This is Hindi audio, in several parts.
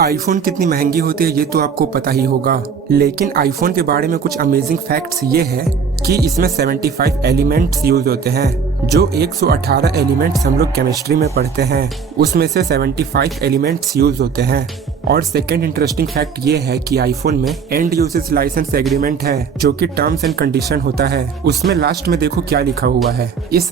आईफोन कितनी महंगी होती है ये तो आपको पता ही होगा, लेकिन आईफोन के बारे में कुछ अमेजिंग फैक्ट्स ये है कि इसमें 75 एलिमेंट्स यूज होते हैं। जो 118 एलिमेंट्स हम लोग केमिस्ट्री में पढ़ते हैं उसमें से 75 एलिमेंट्स यूज होते हैं। और सेकंड इंटरेस्टिंग फैक्ट ये है कि आईफोन में एंड यूजेस लाइसेंस एग्रीमेंट है जो कि टर्म्स एंड कंडीशन होता है। उसमें लास्ट में देखो क्या लिखा हुआ है, इस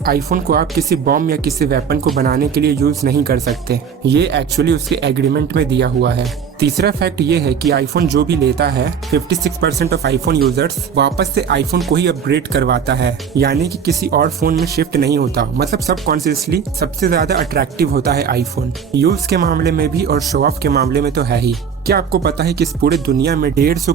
आईफोन को आप किसी बॉम्ब या किसी वेपन को बनाने के लिए यूज नहीं कर सकते। ये एक्चुअली उसके एग्रीमेंट में दिया हुआ है। तीसरा फैक्ट ये है कि आईफोन जो भी लेता है 56% ऑफ आईफोन यूजर्स वापस से आईफोन को ही अपग्रेड करवाता है, यानी कि किसी और फोन में शिफ्ट नहीं होता। मतलब सब कॉन्शियसली सबसे ज्यादा अट्रैक्टिव होता है आईफोन, यूज के मामले में भी और शो ऑफ के मामले में तो है ही। क्या आपको पता है कि इस पूरे दुनिया में 150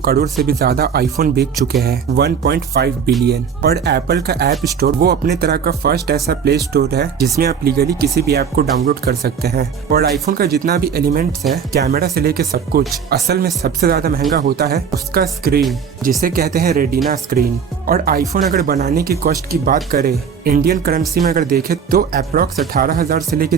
करोड़ से भी ज्यादा आईफोन बिक चुके हैं, 1.5 बिलियन। और एप्पल का ऐप स्टोर वो अपने तरह का फर्स्ट ऐसा प्ले स्टोर है जिसमें आप लीगली किसी भी ऐप को डाउनलोड कर सकते हैं। और आईफोन का जितना भी एलिमेंट्स है, कैमरा से लेके सब कुछ, असल में सबसे ज्यादा महंगा होता है उसका स्क्रीन, जिसे कहते हैं रेटिना स्क्रीन। और आईफोन अगर बनाने की कॉस्ट की बात करें इंडियन करेंसी में अगर देखें तो अप्रोक्स 18,000 से लेके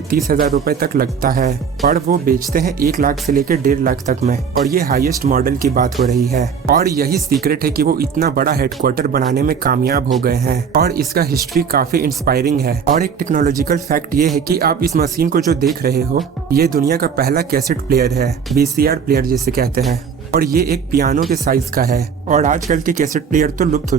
30,000 रुपए तक लगता है, पर वो बेचते हैं 1 लाख से लेके 1.5 लाख तक में। और ये हाईएस्ट मॉडल की बात हो रही है। और यही सीक्रेट है कि वो इतना बड़ा हेडक्वार्टर बनाने में कामयाब हो गए हैं। और इसका हिस्ट्री काफी इंस्पायरिंग है। और एक टेक्नोलॉजिकल फैक्ट ये है कि आप इस मशीन को जो देख रहे हो ये दुनिया का पहला कैसेट प्लेयर है, VCR प्लेयर जिसे कहते हैं। और ये एक पियानो के साइज का है। और आजकल के कैसेट प्लेयर तो लुप्त हो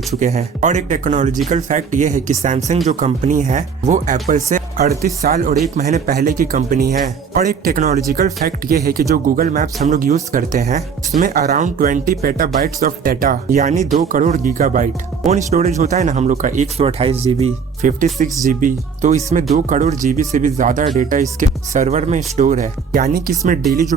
चुके हैं। और एक टेक्नोलॉजिकल फैक्ट ये है कि सैमसंग जो कंपनी है वो एप्पल से 38 साल और 1 महीने पहले की कंपनी है। और एक टेक्नोलॉजिकल फैक्ट ये है कि जो गूगल मैप्स हम लोग यूज करते हैं उसमें अराउंड 20 पेटाबाइट्स ऑफ डाटा, यानी 2 करोड़ गीगाबाइट फोन स्टोरेज होता है ना हम लोग का, 128 GB, 56 GB। तो इसमें 2 करोड़ GB से भी ज्यादा डेटा इसके सर्वर में स्टोर है। यानी कि इसमें डेली जो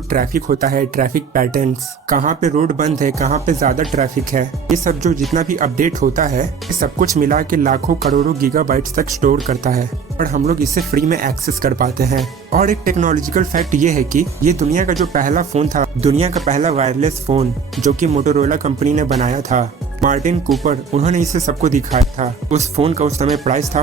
ट्रैफिक होता है, ट्रैफिक पैटर्न्स, कहाँ पे रोड बंद है, कहाँ पे ज्यादा ट्रैफिक है, ये सब जो जितना भी अपडेट होता है ये सब कुछ मिला के लाखों करोड़ों गीगाबाइट्स तक स्टोर करता है। और हम लोग इसे फ्री में एक्सेस कर पाते हैं। और एक टेक्नोलॉजिकल फैक्ट ये है कि ये दुनिया का जो पहला फोन था, दुनिया का पहला वायरलेस फोन जो कि मोटोरोला कंपनी ने बनाया था, मार्टिन कूपर, उन्होंने इसे सबको दिखाया था। उस फोन का उस समय प्राइस था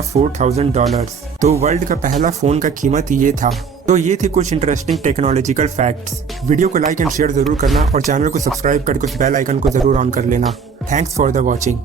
$4,000। तो वर्ल्ड का पहला फोन का कीमत ये था। तो ये थे कुछ इंटरेस्टिंग टेक्नोलॉजिकल फैक्ट्स। वीडियो को लाइक एंड शेयर जरूर करना और चैनल को सब्सक्राइब करके उस बेल आइकन को जरूर ऑन कर लेना। Thanks for the watching.